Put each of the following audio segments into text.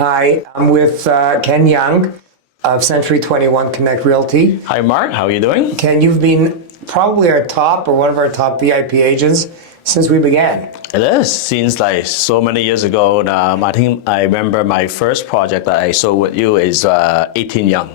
Hi, I'm with Ken Yeung of Century 21 Connect Realty. Hi, Mark. How are you doing? Ken, you've been probably our top or one of our top VIP agents since we began. It is. Seems like so many years ago. I think I remember my first project that I saw with you is 18 Young.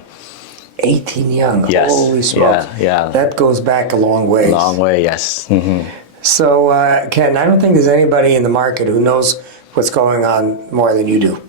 18 Yeung. Yes. Holy smokes. Yeah. That goes back a long way. Long way, yes. So, Ken, I don't think there's anybody in the market who knows what's going on more than you do.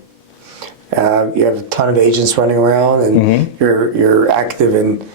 You have a ton of agents running around, and you're active in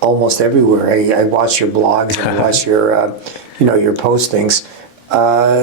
almost everywhere. I watch your blogs and I watch your postings.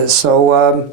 So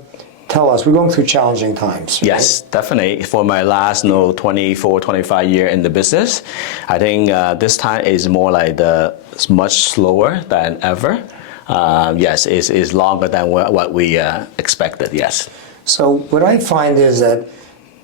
tell us, we're going through challenging times. Yes, definitely. For my last 24, 25 year in the business, I think this time is more like it's much slower than ever. Yes, it's longer than what we expected, yes. So what I find is that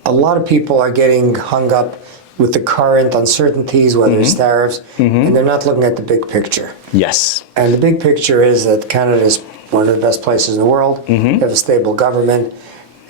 a lot of people are getting hung up with the current uncertainties, whether it's tariffs, and they're not looking at the big picture. Yes. And the big picture is that Canada is one of the best places in the world. You have a stable government,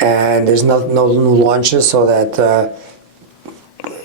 and there's no new launches, so that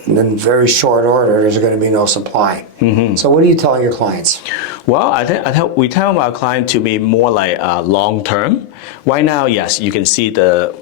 in very short order, there's going to be no supply. So what are you telling your clients? Well, I think we tell our client to be more like long term. Right now, yes, you can see the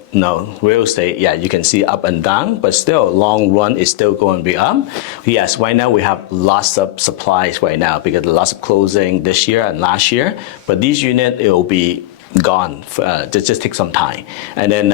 real estate. Yeah, you can see up and down, but still, long run is still going to be up. Yes, right now we have lots of supplies right now because lots of closing this year and last year. But these units, it will be gone. Just take some time, and then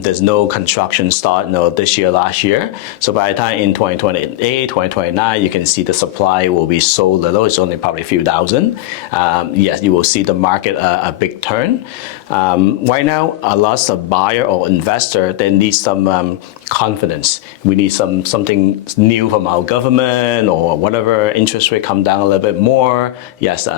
there's no construction start this year, last year. So by the time in 2028, 2029, you can see the supply will be so little. It's only probably a few thousand. Yes, you will see the market a big turn. Right now, a lot of buyer or investor, they need some confidence. We need something new from our government or whatever. Interest rate come down a little bit more. Yes,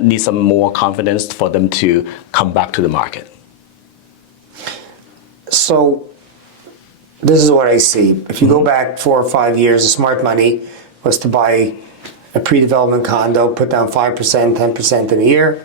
need some more confidence for them to come back to the market. So this is what I see. If you go back 4 or 5 years, the smart money was to buy a pre-development condo, put down 5%, 10% in a year,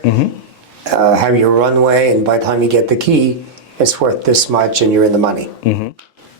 have your runway, and by the time you get the key, it's worth this much and you're in the money.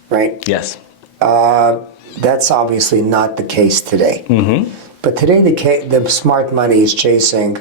Right? Yes. That's obviously not the case today. But today the smart money is chasing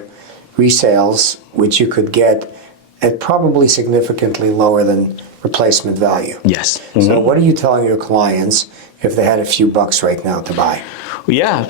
resales, which you could get at probably significantly lower than replacement value. Yes. So what are you telling your clients if they had a few bucks right now to buy? Yeah,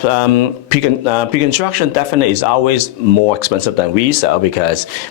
pre-construction definitely is always more expensive than resale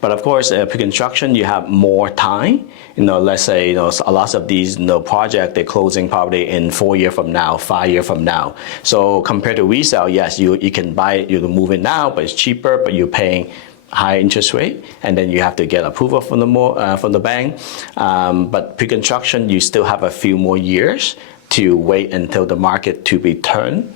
but of course, pre-construction you have more time. Let's say a lot of these project they're closing probably in 4 years from now, 5 years from now. So compared to resale, yes, you can buy it, you can move it now, but it's cheaper, but you're paying high interest rate, and then you have to get approval from the bank. But pre-construction, you still have a few more years to wait until the market to be turned.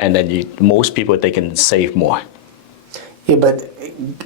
And then most people, they can save more. Yeah, but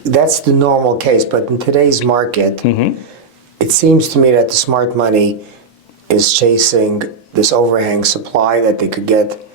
that's the normal case. But in today's market, it seems to me that the smart money is chasing this overhang supply that they could get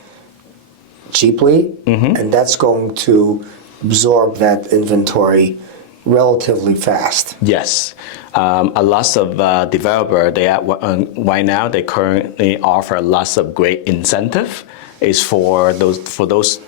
cheaply, and that's going to absorb that inventory relatively fast. Yes. A lot of developers, right now, they currently offer lots of great incentive. Is for those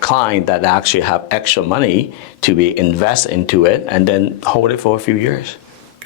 clients that actually have extra money to be invest into it and then hold it for a few years.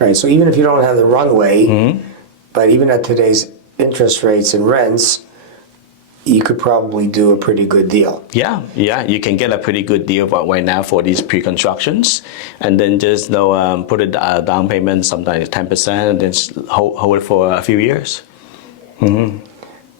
Right. So even if you don't have the runway, but even at today's interest rates and rents, you could probably do a pretty good deal. Yeah, you can get a pretty good deal right now for these pre-constructions, and then just put a down payment, sometimes 10%, and then hold it for a few years.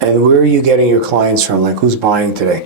And where are you getting your clients from? Like, who's buying today?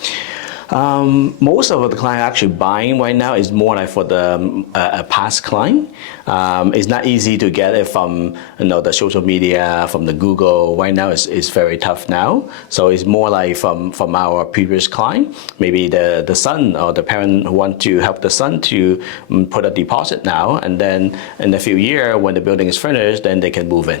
Most of the client actually buying right now is more like for the past client. It's not easy to get it from the social media, from the Google. Right now it's very tough now. So it's more like from our previous client. Maybe the son or the parent who want to help the son to put a deposit now, and then in a few years when the building is finished, then they can move in.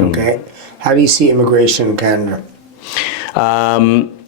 Okay. How do you see immigration in Canada?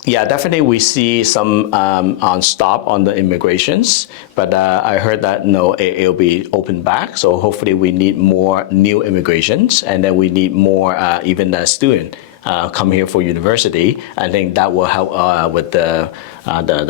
Yeah, definitely we see some on stop on the immigrations, but I heard that it'll be open back. So hopefully we need more new immigrations, and then we need more even student come here for university. I think that will help with the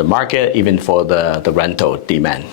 market, even for the rental demand.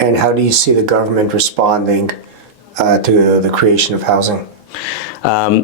And how do you see the government responding to the creation of housing?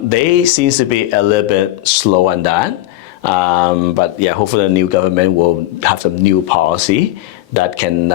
They seems to be a little bit slow on that. But yeah, hopefully the new government will have some new policy that can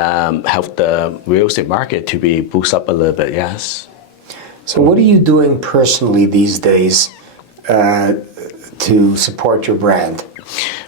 help the real estate market to be boost up a little bit, yes. So what are you doing personally these days to support your brand?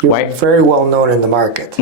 You're very well known in the market.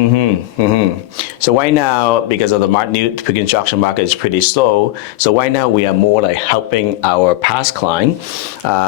So right now, because of the new pre-construction market is pretty slow, so right now we are more like helping our past client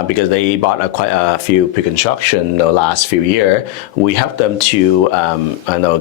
because they bought quite a few pre-construction the last few years. We help them to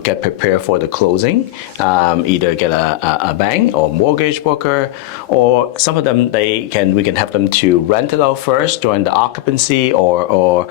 get prepared for the closing, either get a bank or mortgage broker, or some of them we can help them to rent it out first during the occupancy or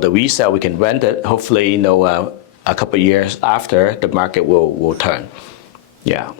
the resale. We can rent it. Hopefully, a couple of years after, the market will turn. Yeah.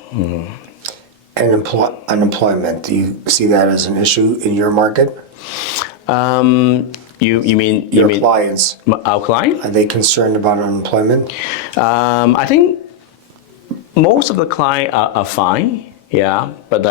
And unemployment, do you see that as an issue in your market? You mean your clients? Our client? Are they concerned about unemployment? I think most of the clients are fine. Yeah, but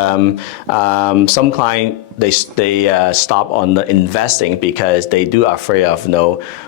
some clients they stop on the investing because they do afraid of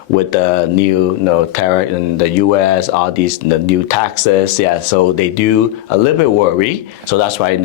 with the new tariff in the U.S. all these the new taxes. Yeah, so they do a little bit worry. So that's why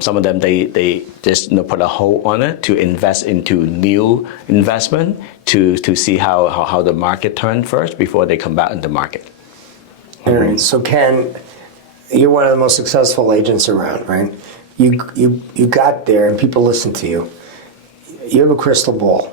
some of them they just put a hold on it to invest into new investment to see how the market turns first before they come back in the market. All right. So Ken, you're one of the most successful agents around, right? You got there and people listen to you. You have a crystal ball.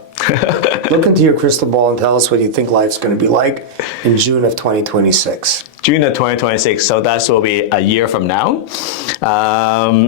Look into your crystal ball and tell us what you think life's going to be like in June of 2026. June of 2026, so that will be a year from now.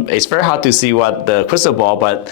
It's very hard to see what the crystal ball, but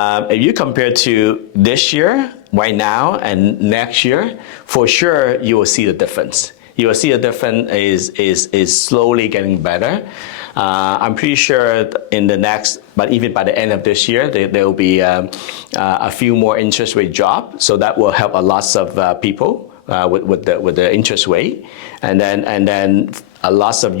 if you compare to this year, right now, and next year, for sure you will see the difference. You will see the difference is slowly getting better. I'm pretty sure in the next, but even by the end of this year, there will be a few more interest rate drop. So that will help a lot of people with the interest rate, and then a lot of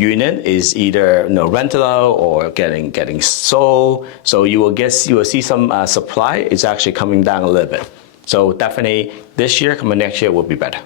unit is either rented out or getting sold. So you will see some supply is actually coming down a little bit. So definitely this year, coming next year will be better.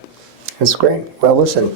That's great. Well, listen,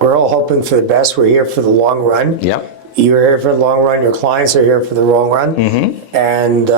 we're all hoping for the best. We're here for the long run. Yep. You're here for the long run. Your clients are here for the long run. Mm-hmm. And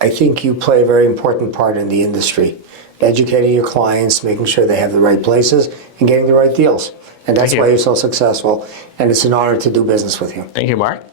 I think you play a very important part in the industry, educating your clients, making sure they have the right places, and getting the right deals. And that's why you're so successful. And it's an honor to do business with you. Thank you, Mark.